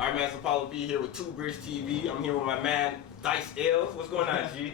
Alright, man, it's Apollo B here with Two Bridge TV. I'm here with my man, Ailes. What's going on, G?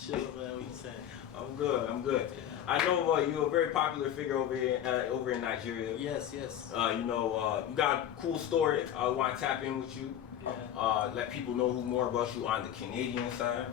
Chill, man. What you saying? I'm good. Yeah. I know you're a very popular figure over in Nigeria. Yes. You got a cool story. I want to tap in with you. Yeah. Let people know more about you on the Canadian side.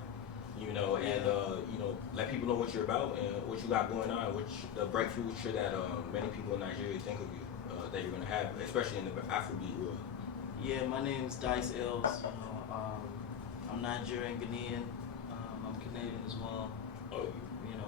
Let people know what you're about and what you got going on, the bright future that many people in Nigeria think of you, that you're gonna have, especially in the Afrobeat world. Yeah, my name is Ailes. I'm Nigerian, Ghanaian. I'm Canadian as well. Oh.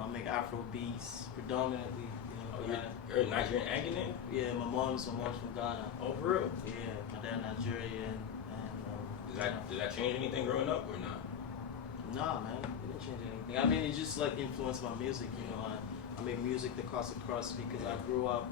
I make Afro beats predominantly. You're Nigerian and Ghanaian? Yeah, my mom's from Ghana. Oh, for real? Yeah, my dad Nigerian, and did that change anything growing up or not? Nah, man, it didn't change anything. I mean, it just like influenced my music. I make music that cuts across because I grew up,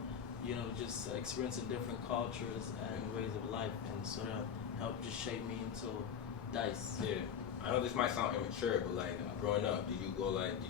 just experiencing different cultures and ways of life, and sort of helped just shape me into Dice. Yeah. I know this might sound immature, but like growing up, did you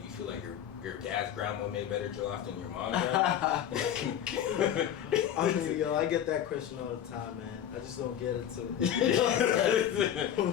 feel like your dad's grandma made better jollof than your mom's? I mean, I get that question all the time, man. I just don't get it to it.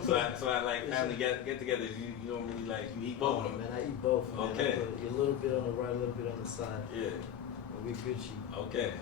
so I like family get-togethers. You don't really you eat both of them. Man, I eat both. Man. Okay. A little bit on the right, a little bit on the side. Yeah. And we Gucci. Okay.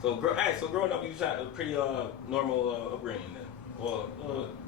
So growing up, you had a pretty normal upbringing then. Well,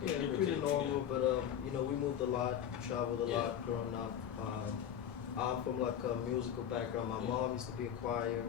pretty normal, but we moved a lot, traveled a lot growing up. I'm from like a musical background. My mom used to be a choir,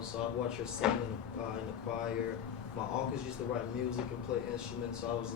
so I'd watch her sing in the choir. My uncles used to write music and play instruments, so I was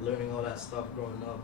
learning all that stuff growing up.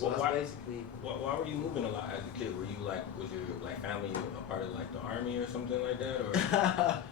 Basically. Why were you moving a lot as a kid? Were you was your family a part of the army or something like that, or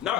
no?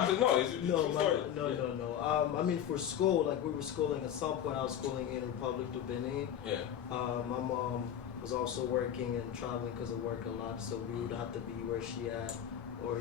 I mean, for school, we were schooling. At some point, I was schooling in Republic of Benin. Yeah. My mom was also working and traveling because of work a lot, so we would have to be where she at, or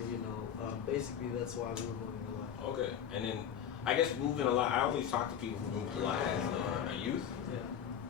basically that's why we were moving a lot. Okay, and then I guess moving a lot. I always talk to people who moved a lot as a youth. Yeah.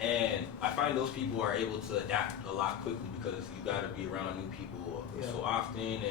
And I find those people are able to adapt a lot quickly because you got to be around new people so often.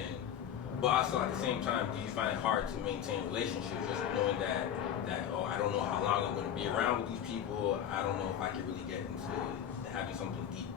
But also at the same time, do you find it hard to maintain relationships just knowing that I don't know how long I'm going to be around with these people. I don't know if I can really get into having something deep.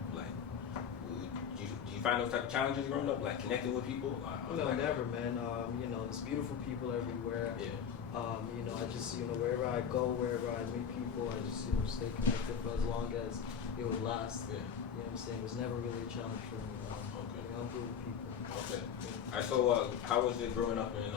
Do you find those type of challenges growing up, connecting with people? No, never, man. There's beautiful people everywhere. Yeah. I just, wherever I go, wherever I meet people, I just, stay connected for as long as it would last. Yeah. You know what I'm saying? It was never really a challenge for me. Okay. I'm good with people. Okay. All right, so how was it growing up in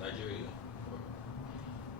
Nigeria?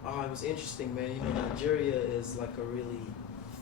It was interesting, man. Nigeria is a really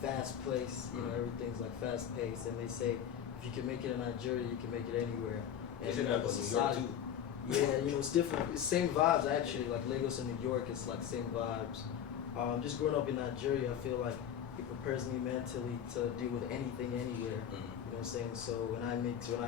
fast place. Everything's fast paced, and they say if you can make it in Nigeria, you can make it anywhere. And Isn't that New York too? Yeah, it's different. It's same vibes actually. Lagos and New York, it's same vibes. Just growing up in Nigeria, I feel like it prepares me mentally to deal with anything, anywhere. Mm-hmm. You know what I'm saying? So when I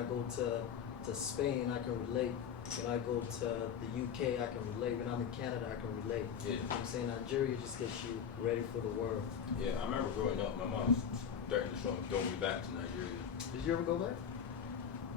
go to Spain, I can relate. When I go to the UK, I can relate. When I'm in Canada, I can relate. Yeah. You know what I'm saying? Nigeria just gets you ready for the world. Yeah, I remember growing up, my mom started to throw me back to Nigeria. Did you ever go back?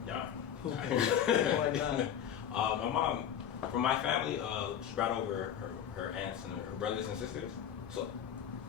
Yeah. Why not? My mom, from my family, she brought over her aunts and her brothers and sisters. So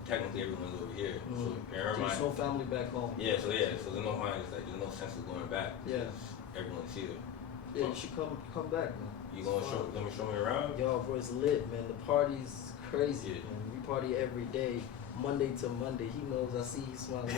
technically everyone's over here. Mm-hmm. So in her mind, there's no family back home. Yeah, so in my mind, it's there's no sense of going back. Yeah. Everyone's here. Yeah, you should come back, man. You gonna show me around? Yo, bro, it's lit, man. The party's crazy, Yeah. man. We party every day, Monday to Monday. He knows. I see he's smiling.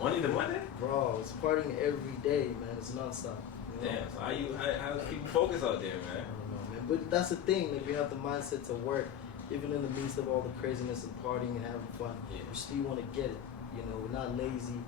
Monday to Monday? Bro, it's partying every day, man. It's nonstop. Damn, so how people focus out there, man? I don't know, man. But that's the thing. We have the mindset to work, even in the midst of all the craziness and partying and having fun. Yeah. We still want to get it. We're not lazy.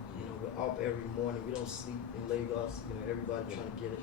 We're up every morning. We don't sleep in Lagos. Everybody trying to get it.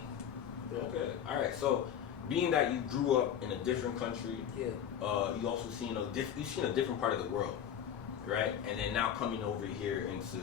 Yeah. Okay. All right. So, being that you grew up in a different country, you also seen you've seen a different part of the world, right? And then now coming over here into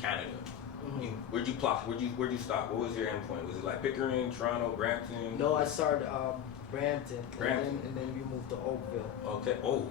Canada. Mm-hmm. Where'd you plop? Where'd you stop? What was your end point? Was it Pickering, Toronto, Brampton? No, I started Brampton. And then we moved to Oakville. Okay. Oh.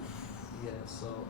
Yeah. So.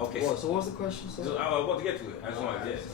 Okay. So what was the question? I was about to get to it. I just wanted to get it.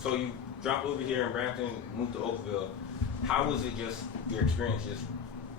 So you dropped over here in Brampton, moved to Oakville. How was it just your experience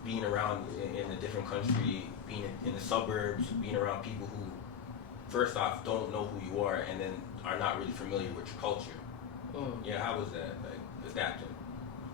being around in a different country, being in the suburbs, being around people who first off don't know who you are, and then are not really familiar with your culture. Yeah, how was that, like, adapting?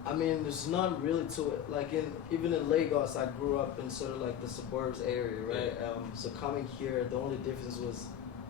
I mean, there's none really to it. Like even in Lagos, I grew up in sort of like the suburbs area, right? Yeah. So coming here, the only difference was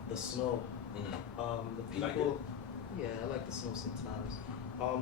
the snow. The people, like it? yeah, I like the snow sometimes.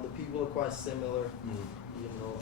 The people are quite similar. You know,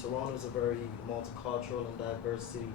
Toronto is a very multicultural and diverse city,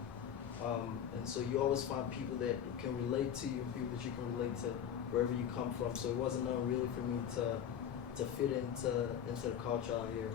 and so you always find people that can relate to you, people that you can relate to wherever you come from. So it wasn't really for me to fit into the culture out here.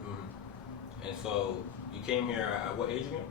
And so you came here at what age again?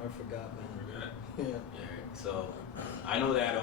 I forgot, man. Forgot. Yeah. Yeah. So I know that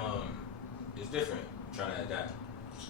it's different trying to adapt.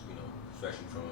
You know, especially from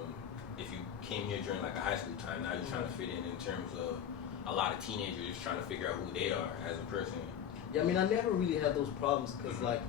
if you came here during like a high school time. Now you're trying to fit in terms of a lot of teenagers just trying to figure out who they are as a person. Yeah, I mean, I never really had those problems because like,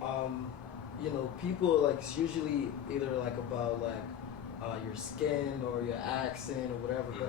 you know, people like it's usually either like about like your skin or your accent or whatever. But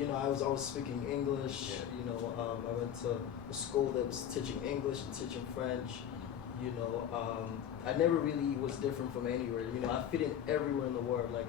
I was always speaking English. Yeah. You know, I went to a school that was teaching English and teaching French. You know, I never really was different from anywhere. You know, I fit in everywhere in the world. Like,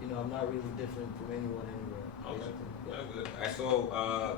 you know, I'm not really different from anyone anywhere. Okay. Yeah. That's good. I saw.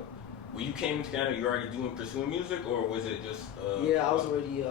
When you came to Canada, you already pursuing music, or was it just? Yeah, I was already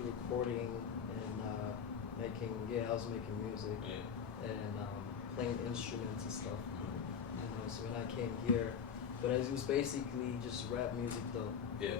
recording and making. Yeah, I was making music and playing instruments and stuff. You know, so when I came here, but it was basically just rap music though. Yeah.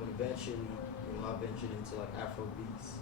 And eventually, you know, I ventured into like Afro beats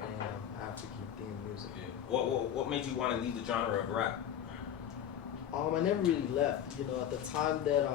and African themed music. Yeah. What made you want to leave the genre of rap? I never really left. You know, at the time that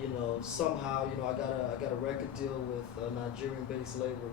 you know, somehow, you know, I got a record deal with a Nigerian-based label,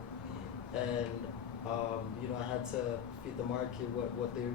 and you know, I had to fit the market what they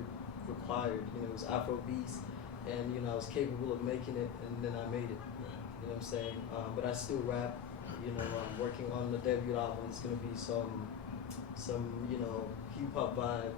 required. You know, it was Afro beats, and you know, I was capable of making it, and then I made it. You know what I'm saying? But I still rap. You know, I'm working on the debut album. It's gonna be some you know, hip hop vibe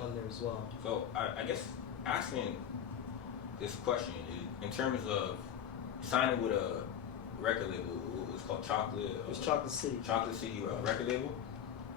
on there as well. So I guess asking this question in terms of signing with a record label, it's called Chocolate. It's Chocolate City. Chocolate City record label,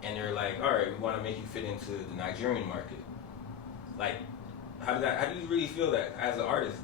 and they're like, all right, we want to make you fit into the Nigerian market. Like, how do you really feel that as an artist,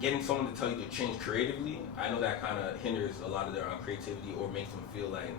getting someone to tell you to change creatively? I know that kind of hinders a lot of their own creativity or makes them feel like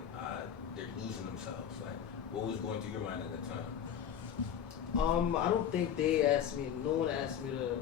they're losing themselves. Like, what was going through your mind at that time? I don't think they asked me. No one asked me to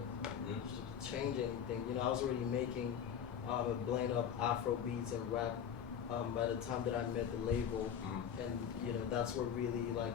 change anything. You know, I was already making a blend of Afro beats and rap by the time that I met the label, and you know, that's what really like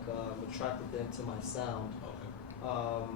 attracted them to my sound. Okay.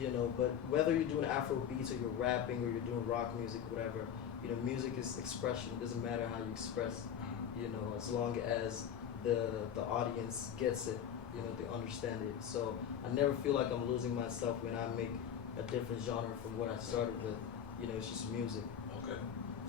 You know, but whether you're doing Afro beats or you're rapping or you're doing rock music, whatever, you know, music is expression. It doesn't matter how you express. You know, as long as the audience gets it, you know, they understand it. So I never feel like I'm losing myself when I make a different genre from what I started with. You know, it's just music. Okay.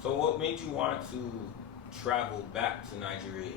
So what made you want to travel back to Nigeria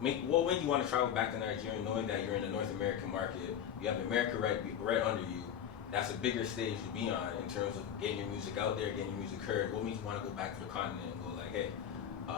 what made you want to travel back to Nigeria knowing that you're in the North American market, you have America right under you, that's a bigger stage to be on in terms of getting your music out there, getting your music heard. What made you want to go back to the continent and go like, hey,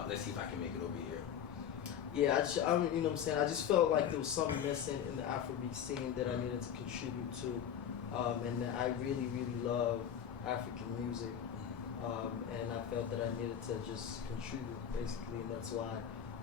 let's see if I can make it over here? Yeah, I you know what I'm saying? I just felt like there was something missing in the Afrobeat scene that I needed to contribute to. And I really, really love African music. And I felt that I needed to just contribute, basically, and that's why,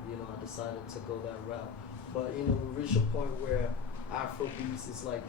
you know, I decided to go that route. But, you know, we reached a point where Afrobeats is like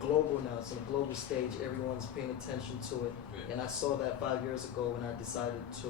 global now. It's on a global stage. Everyone's paying attention to it. And I saw that 5 years ago when I decided to,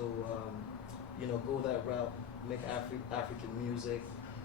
you know, go that route, make African music.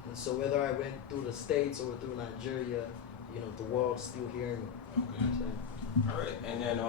And so whether I went through the States or through Nigeria, you know, the world's still hearing it. Okay. All right. And then,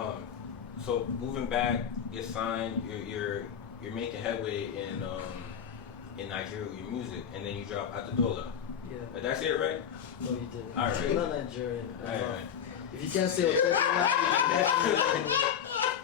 so moving back, get signed. You're making headway in Nigeria with your music, and then you drop Atadola. Yeah. But that's it, right? No, you didn't. All right. You're not Nigerian. All right. If you can't say Otedola,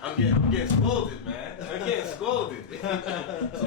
I'm getting scolded, man. I'm getting scolded. So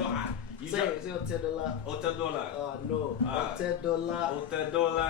say Otedola. Otedola. No. Otedola. Otedola.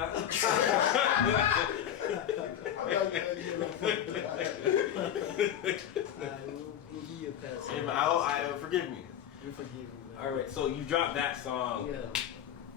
We'll give you a pass. I forgive me. We forgive you, man. All right. So you dropped that song. Yeah.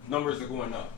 Numbers are going up.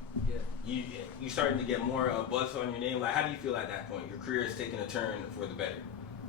You starting to get more buzz on your name. Like, how do you feel at that point? Your career is taking a turn for the better.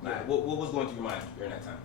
Like, what was going through your mind during that time?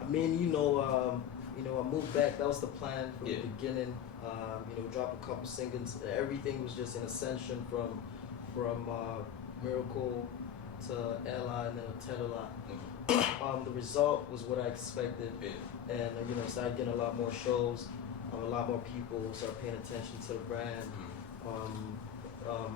I mean, I moved back. That was the plan from the beginning. Drop a couple singles. Everything was just in ascension from Miracle to Ella and then Tedala. The result was what I expected, and started getting a lot more shows. A lot more people started paying attention to the brand.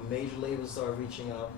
Major labels started reaching out.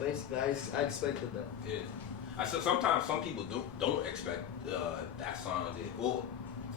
Basically, I expected that. Yeah. I said sometimes some people don't expect that song to hit. Well,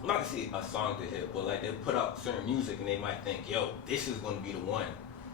I'm not gonna say a song to hit, but like they put out certain music and they might think, yo, this is gonna be the one,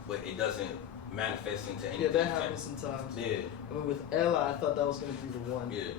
but it doesn't manifest into anything. Yeah, that happens sometimes. Yeah. I mean, with Ella, I thought that was gonna be the one. Yeah.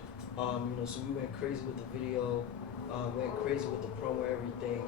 So we went crazy with the video, went crazy with the promo, everything.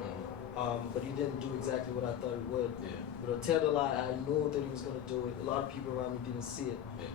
But he didn't do exactly what I thought he would. Yeah. But Tedala, I knew that he was gonna do it. A lot of people around me didn't see it. Yeah.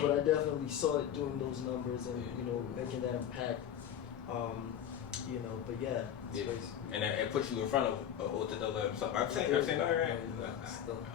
But I definitely saw it doing those numbers and making that impact. But yeah, and it puts you in front of Otadola himself. I'm saying that right?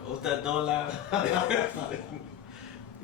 Otadola.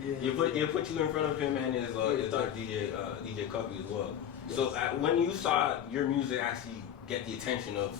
It put you in front of him and his daughter DJ Cubby as well. Yes. So when you saw your music actually get the attention of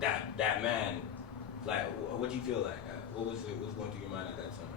that man, like what do you feel like? What was going through your mind at that time?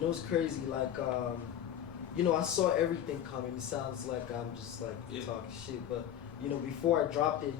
It's crazy. Like, I saw everything coming. It sounds like I'm just like talking shit, but before I dropped it,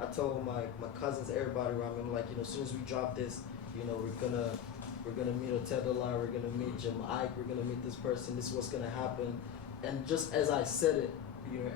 I told my cousins, everybody around me, I'm like, as soon as we drop this, we're gonna meet Otedala, we're gonna meet Jim Ike, we're gonna meet this person. This is what's gonna happen, and just as I said it,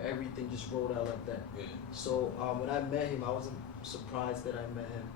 everything just rolled out like that. Yeah. So when I met him, I wasn't surprised that I met him.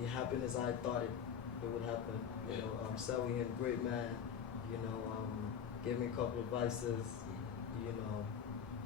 It happened as I thought it would happen. Sat with him, great man. Gave me a couple of advices.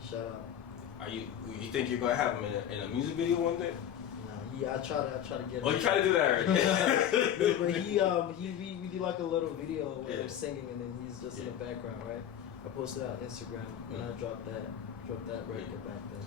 Shout out. You think you're gonna have him in a music video one day? Nah, I try to get him. Oh, you try to do that already? But we did like a little video where they're singing and then he's just in the background, right? I posted it on Instagram and I dropped that record back then.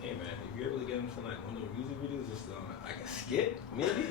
Hey man, if you're able to get him to like one of the music videos, just like a skit, maybe.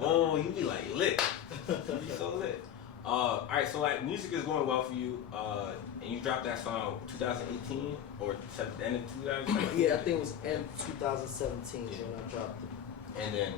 Oh, you be like lit. You be so lit. All right, so like music is going well for you, and you dropped that song 2018 or the end of 2017. Yeah, I think it was end 2017 when I dropped it. And then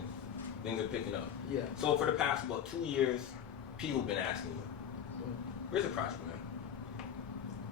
things are picking up. Yeah. So for the past about 2 years, people have been asking you, where's the project, man?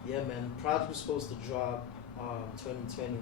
Yeah, man. The project was supposed to drop 2020.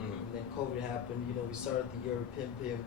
And then COVID happened. We started the year with Pim Pim,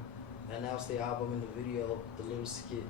announced the album and the video, the little skit.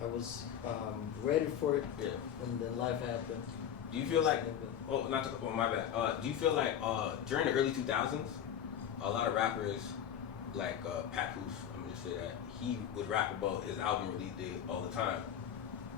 I was ready for it, and then life happened. Do you feel like, my bad. Do you feel like during the early 2000s, a lot of rappers, like Papoose, I'm gonna just say that, he would rap about his album release date all the time,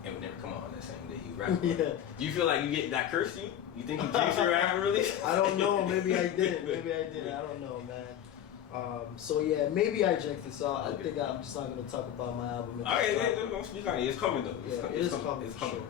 and would never come out on that same day he would rap about it. Do you feel like you get that curse to you? You think you jinxed your album release? I don't know. Maybe I did. I don't know, man. Maybe I jinxed it. So I think I'm just not gonna talk about my album. Don't speak on it. It's coming though. It is coming. It's coming. Sure.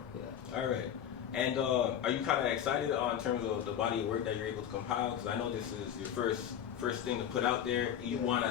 Yeah. All right. And are you kind of excited in terms of the body of work that you're able to compile? Because I know this is your first thing to put out there. You want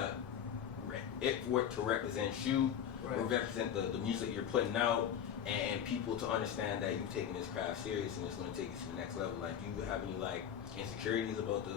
it work to represent you, represent the music you're putting out, and people to understand that you're taking this craft serious and it's going to take you to the next level. Like, do you have any like insecurities about the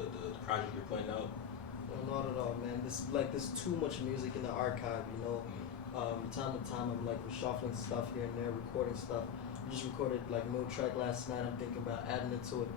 project you're putting out? No, not at all, man. There's too much music in the archive, time to time I'm like reshuffling stuff here and there, recording stuff. I just recorded like no track last night. I'm thinking about adding it to it,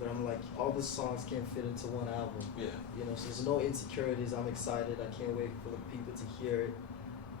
but I'm like, all the songs can't fit into one album. Yeah. So there's no insecurities. I'm excited. I can't wait for the people to hear it.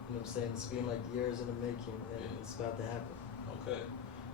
You know what I'm saying? It's been like years in the making, and it's about to happen. Okay.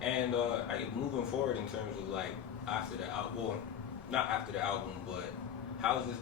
And moving forward in terms of like after the album, well, not after the album, but how has this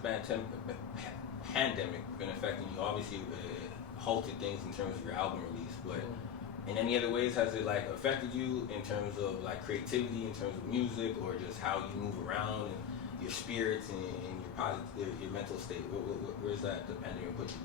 pandemic been affecting you? Obviously, it halted things in terms of your album release, but in any other ways, has it like affected you in terms of like creativity, in terms of music, or just how you move around and your spirits and your mental state? Where's that the pandemic put you?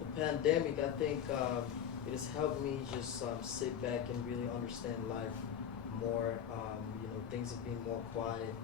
The pandemic, I think it has helped me just sit back and really understand life more. Things have been more quiet,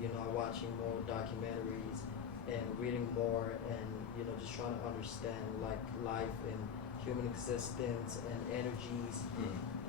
and I'm watching more documentaries, and reading more, and just trying to understand like life and human existence and energies.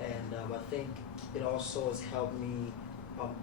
And I think it also has helped me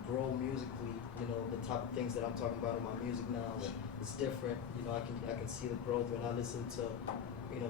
grow musically. The type of things that I'm talking about in my music now is different. I can see the growth when I listen to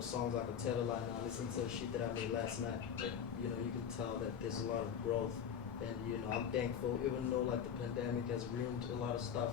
songs like Hotel Line. I listen to the shit that I made last night. You can tell that there's a lot of growth, and I'm thankful, even though like the pandemic has ruined a lot of stuff.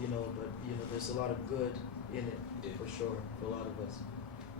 But there's a lot of good in it for sure for a lot of us.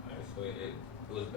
Alright, so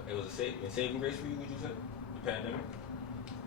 it was a saving grace for you, would you say? The pandemic?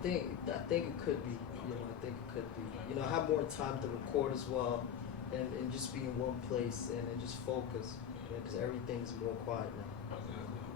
I think it could be. I think it could be. I have more time to record as well, and just be in one place and just focus, because everything's more quiet now.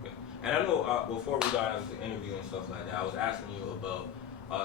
Okay. And I know before we got into the interview and stuff like that, I was asking you about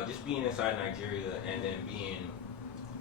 just being inside Nigeria, and then being.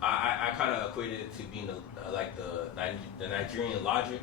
I kind of equated it to being the Nigerian Logic,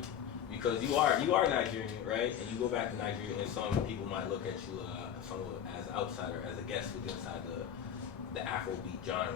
because you are Nigerian, right? And you go back to Nigeria, and some people might look at you somewhat as an outsider, as a guest within inside the Afrobeat genre.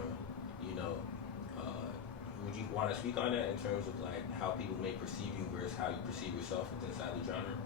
Would you want to speak on that in terms of like how people may perceive you versus how you perceive yourself within inside the genre?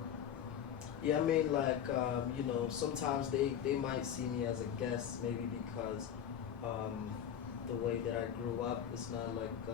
Yeah, I mean, like sometimes they might see me as a guest, maybe because the way that I grew up is not like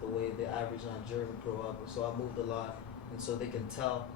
the way the average Nigerian grew up. So I moved a lot, and so they can tell,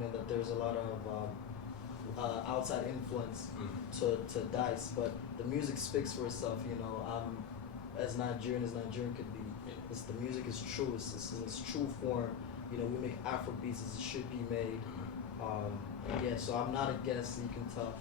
that there's a lot of outside influence to Dice. But the music speaks for itself. I'm as Nigerian could be. The music is true. It's in its true form. We make Afrobeats as it should be made. So I'm not a guest. So you can tell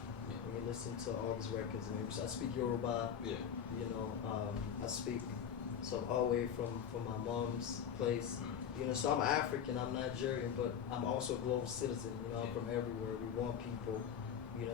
when you listen to all these records. I speak Yoruba. I speak all the way from my mom's place. So I'm African, I'm Nigerian, but I'm also a global citizen. I'm from everywhere. We want people.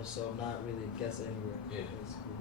So I'm not really a guest anywhere. Basically.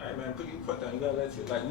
All right, man. Put down. You gotta let you like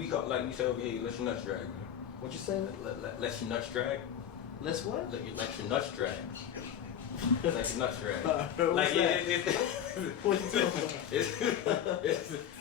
we said over here. Let your nuts drag, man. What you saying? Let your nuts drag. Let's what? Let your nuts drag. Let your nuts drag. Like what you talking about?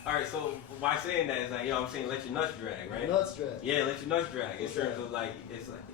All right. So by saying that, it's like I'm saying let your nuts drag, right? Nuts drag. Yeah, let your nuts drag. In terms of like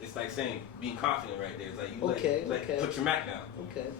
it's like saying being confident right there. It's like you okay. Put your Mac down. Okay.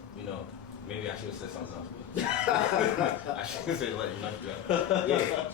Maybe I should have said something else. But I should have said let your nuts drag. Yeah.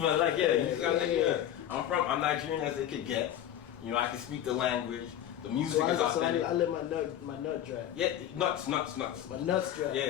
But like I'm Nigerian as they could get. I can speak the language. The music is authentic. So I let my nut drag. Yeah, nuts. My nuts drag. Yeah.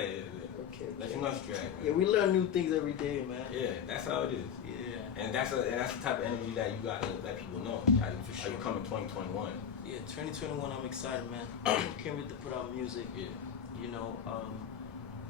Okay. Let your nuts drag. Man. Yeah, we learn new things every day, man. Yeah, that's how it is. Yeah. And that's the type of energy that you gotta let people know. How you come in 2021. Yeah, 2021. I'm excited, man. Can't wait to put out music. Yeah.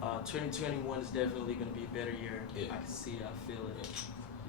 2021 is definitely gonna be a better year. Yeah. I can see it. I feel it.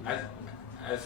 Yeah.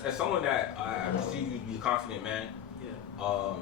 As someone that I perceive you to be a confident man. Yeah.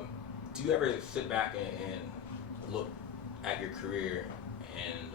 Do you ever sit back and look at your career and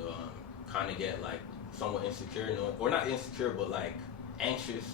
kind of get like somewhat insecure, or not insecure, but like anxious,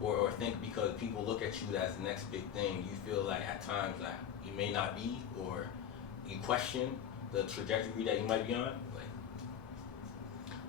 or think because people look at you as the next big thing, you feel like at times that you may not be, or you question the trajectory that you might be on?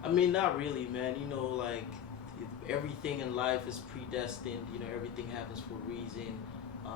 I mean, not really, man. Like everything in life is predestined. Everything happens for a reason.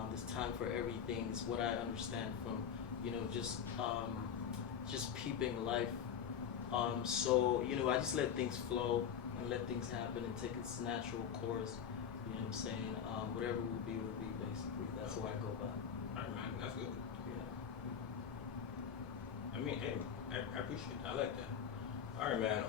There's time for everything. Is what I understand from, just peeping life. So I just let things flow and let things happen and take its natural course. You know what I'm saying? Whatever will be, basically. That's what I go by. All right, man. That's good. Yeah. I mean, hey, I appreciate it. I like that. All right, man.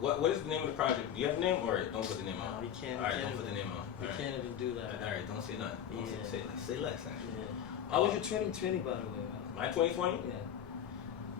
What is the name of the project? Do you have a name, or don't put the name on? No, we can't. All right, don't put the name on. We can't even do that. All right, don't say nothing. Say less. Actually. Yeah. How was your 2020, by the way, man? My 2020? Yeah.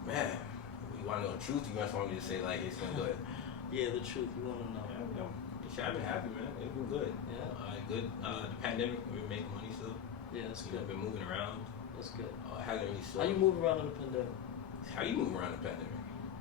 Man, you want to know the truth? You guys want me to say like it's been good? Yeah, the truth. You want to know? I've been happy, man. It's been good. Yeah. Good. The pandemic, we've been making money still. Yeah, that's good. I've been moving around. That's good. Hasn't really How you move around in the pandemic? How you move around the pandemic?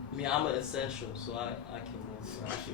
I mean, I'm an essential, so I can move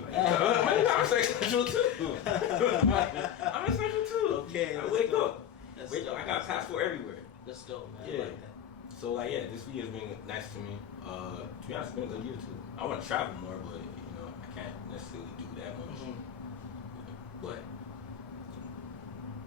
around. I'm essential too. I'm essential too. Okay. I wake up. I got a passport everywhere. That's dope, man. Yeah. I like that. So this year's been nice to me. To be honest, it's been a good year too. I want to travel more, but I can't necessarily do that much. Mm-hmm. But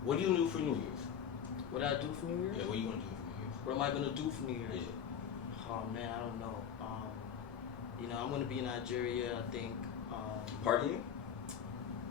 what do you do for New Year's? What I do for New Year's? Yeah, what do you want to do for New Year's? What am I gonna do for New Year's? Yeah. Oh man, I don't know. You know, I'm gonna be in Nigeria. I think. Partying?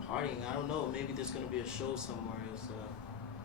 Partying. I don't know. Maybe there's gonna be a show somewhere.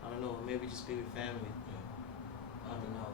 I don't know. Maybe just be with family. Yeah. I don't know.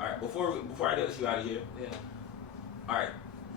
All right. Before I get you out of here. Yeah. All right.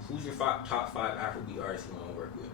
Who's your top 5 Afrobeat artists you want to work with?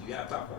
Do you have top 5?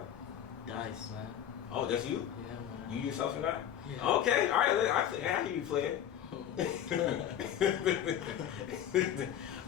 Dice, man. Oh, that's you? Yeah, man. You yourself and I? Yeah. Okay. All right. I hear you playing.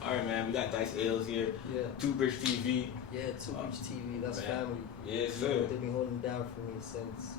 All right, man. We got Dice Ailes here. Yeah. 2 Bridge TV. Yeah, 2 Bridge TV. That's man. family. Yes, You know, sir. they've been holding down for me since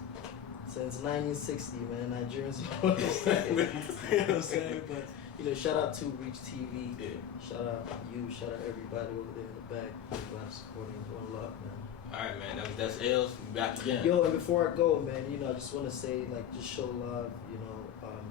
1960, man. Nigerians. You know what I'm saying? But you know, shout out 2 Bridge TV. Yeah. Shout out you. Shout out everybody over there in the back. Everybody supporting. One love, man. All right, man. That's Ailes. We back again. Yo, and before I go, man, you know, I just want to say, like, just show love. You know,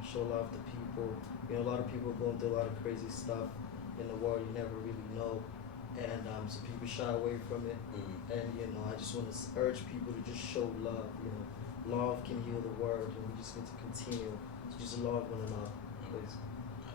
show love to people. You know, a lot of people going through a lot of crazy stuff in the world you never really know, and some people shy away from it. Mm-hmm. And you know, I just want to urge people to just show love. You know, love can heal the world, and we just need to continue to just love one another. Please.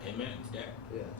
Amen to that. Yeah.